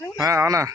हाँ आना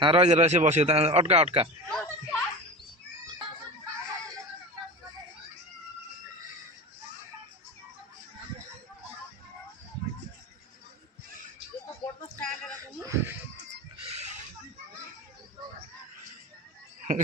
हाँ रह से बस अटका अटका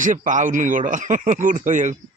से पाउनु गोड़ गोड़ धोइବାକୁ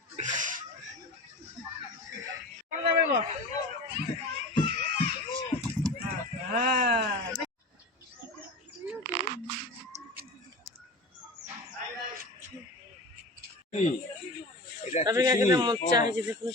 अबे क्या कहते मोचा है जी देखो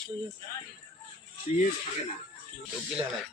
ये থাকে না গিলা নাই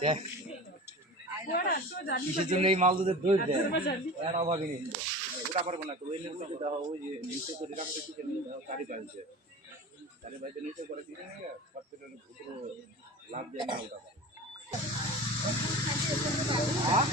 কে কিসের জন্য এই মাল দুধের দই দেয় এর অভাবই নেই ওটা পারবো না তো ওই নিচে দাও ওই যে নিচে করে রাখতে দিতে দাও চারি পাইছে চারি পাইছে নিচে করে দিলে না প্রত্যেকটা পুরো লাভ দেয় না ওটা হ্যাঁ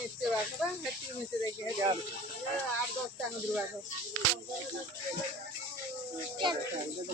este va a ser este me se de que ya algo está en otro lado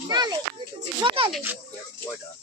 dale dale oiga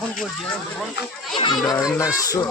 phone করছি ডাইনোসর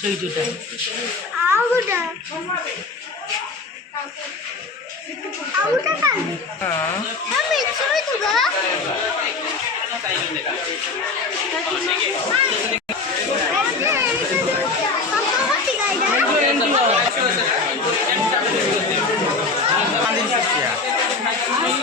সেইটা আউটা আউটা কাল আমি ছবি তুলো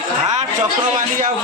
हाँ चक्र बांधी जाओ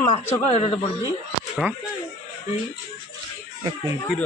মাছ কর এটা পড়ছি हाँ कुम्कीर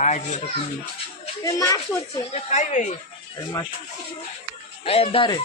आज এটা কুমি মাছ পড়ছে খাইবে এই মাছ এই ধারে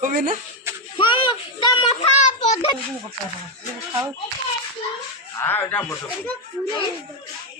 কবি না মামা দা মাথা পড়ে খাও হ্যাঁ এটা বড়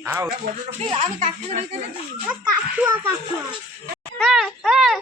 হ্যাঁ আমি কাকুয়া কাকুয়া হ্যাঁ হ্যাঁ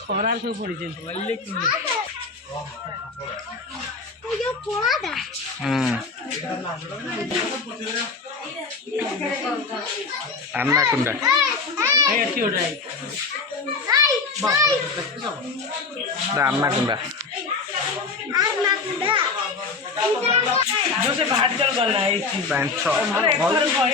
খরা সব পড়েছে বললে কি अन्नाकुंडा अन्नाकुंडा जो से भाट चल गला है पैंसौ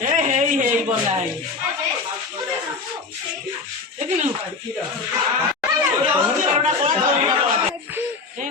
हे गला है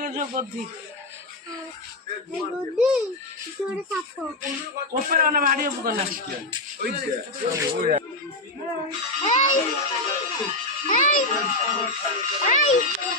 जो बुद्धि ऊपर वाला भाड़ी गला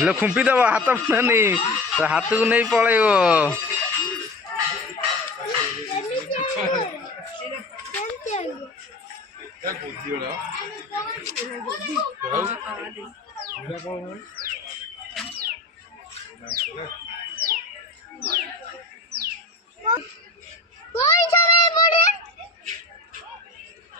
लो खुंपी दब हाथ नहीं तो हाथ को नहीं पड़ेगा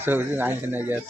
सब आंख नहीं गया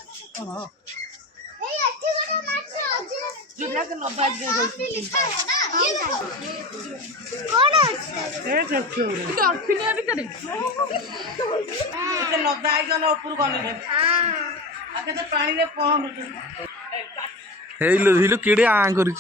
हिलो किड़े आ कर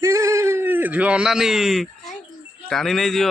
ଝିଅ ଅନାନି ଟାଣି ନେଇଯିବ।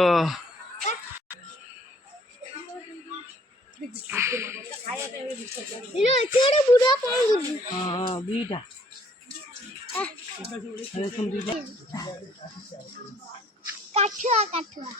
ବୁଢା କଣ କରୁଛି? ଦୁଇଟା କାଠୁଆ କାଠୁଆ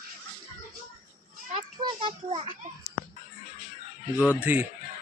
କାଠୁଆ କାଠୁଆ ଗୋଧି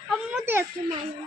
ମୁଁ ଦେଖୁନାହିଁ।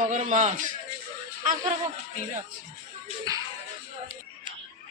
ମଗର ମାছ ଆଙ୍କର ପତିର ଅଛି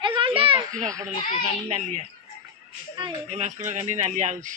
ଏ ଗଣ୍ଡା ପତିର କଡ଼ ଲୋକ ଗାଣ୍ଡି ନାଲିଆ ଏ ମାଙ୍କଡ଼ ଗାଣ୍ଡି ନାଲିଆ ଆଉଛି।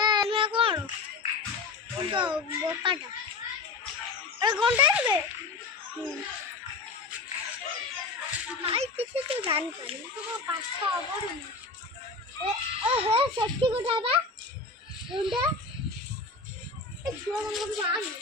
ଏ ନା କଣ ତ ବୋକାଟା ଏ ଗଣ୍ଡା ରେ ଭାଇ କିଛି ତ ଜାଣିପାରୁନି ତୁ ପାଠ ପଢୁନି। ଏ ହେ ସେଠି ଗୋଟେ ବା ଗଣ୍ଡା ଏ ଛୁଆ ମାନଙ୍କୁ ଜାଣି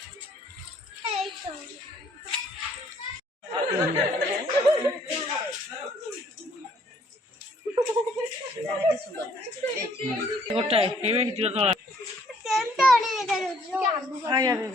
এই তো গোটায় এমে হিটির ধরা কেমটা ওড়ে দেখা যাচ্ছে আয়া রে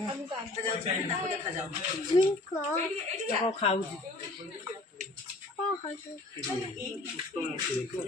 ঝিঙ্কা দেখো খাউছি কখন খাচ্ছে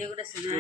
এগুলা সিনা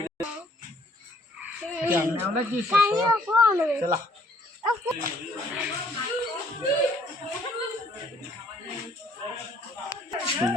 কাইও কোন চলা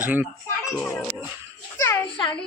ঝিঙ্কো শাড়ি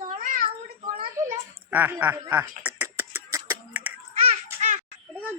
ধরা আউট কোন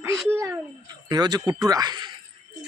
ছিল ଏ ହଉଛି କୁଟୁରା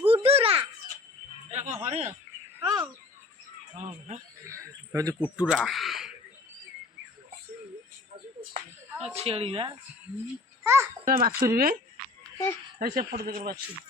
গুডুরা এখন হরে হ্যাঁ হ্যাঁ ଏ ହଉଛି କୁଟୁରା ଛେଳିବା হ্যাঁ ବାଛୁରିବେ ସେପଟେ ଦେଖ ବାଛୁରି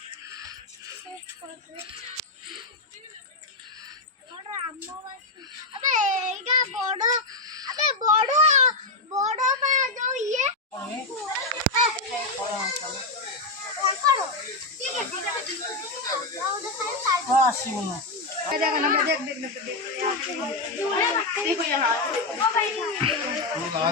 আবে এইটা বড় আবে বড় বড় পা যাও ইয়ে করো ঠিক আছে আসিব না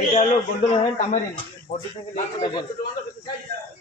এইটা হলো বন্ধুর হ্যান্ড তামারিন বডি থেকে লেফট ডবল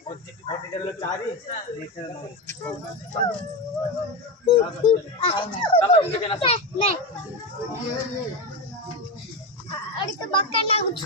বডিটা হলো 4 अरे तो बक्का ना कुछ